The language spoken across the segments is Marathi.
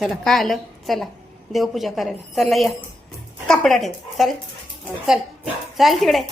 चला काय आलं, चला देवपूजा करायला. चला या, कपडा ठेव. चल चल चल तिकडे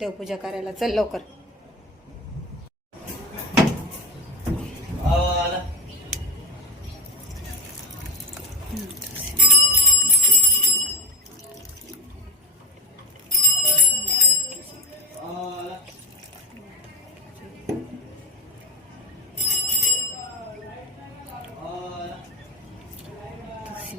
देवपूजा करायला. चल लवकर.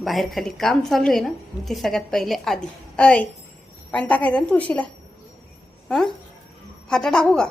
बाहेर खाली काम चालू आहे ना, ती सगळ्यात पहिले आधी. ऐ पाणी टाकायचं ना तुळशीला. हां फाटा टाकू का?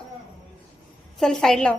चल साईड लाव,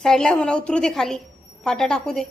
साईड लाव, मला उतरू दे खाली, फाटा टाकू दे.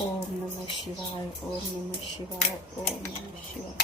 ओम नमः शिवाय, ओम नमः शिवाय, ओम नमः शिवाय,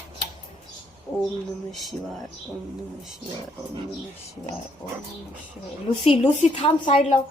ओम नमः शिवाय, ओम नमः शिवाय, ओम नमः शिवाय, ओम नमः शिवाय. लुसी लुसी थांब, साईड लाव.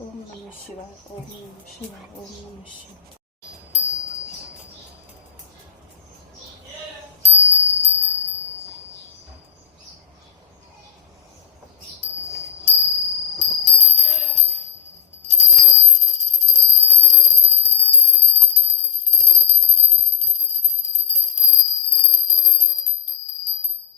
ओम नमः शिवाय, ओम नमः शिवाय, ओम नमः शिवाय.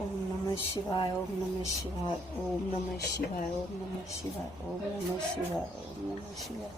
ओम नमः शिवाय, ओम नमः शिवाय, ओम नमः शिवाय, ओम नमः शिवाय, ओम नमः शिवाय, ओम नमः शिवाय,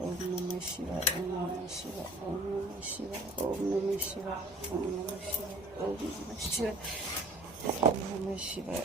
ओम नमः शिवाय, ओम नमः शिवाय, ओम नमः शिवाय, ओम नमः शिवाय, ओम नमः शिवाय,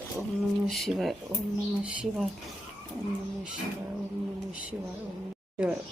ओम नमः शिवाय, ओम नमः शिवाय, ओम नमः शिवाय, ओम नमः शिवाय, ओम नमः शिवाय,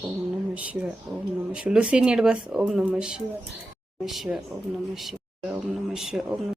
ओम नमः शिवाय, ओम नमः शिवाय. लुसी नीट बस. ओम नमः शिवाय, ओम नमः शिवाय, ओम नमः शिवाय, ओम नमः शिवाय, ओम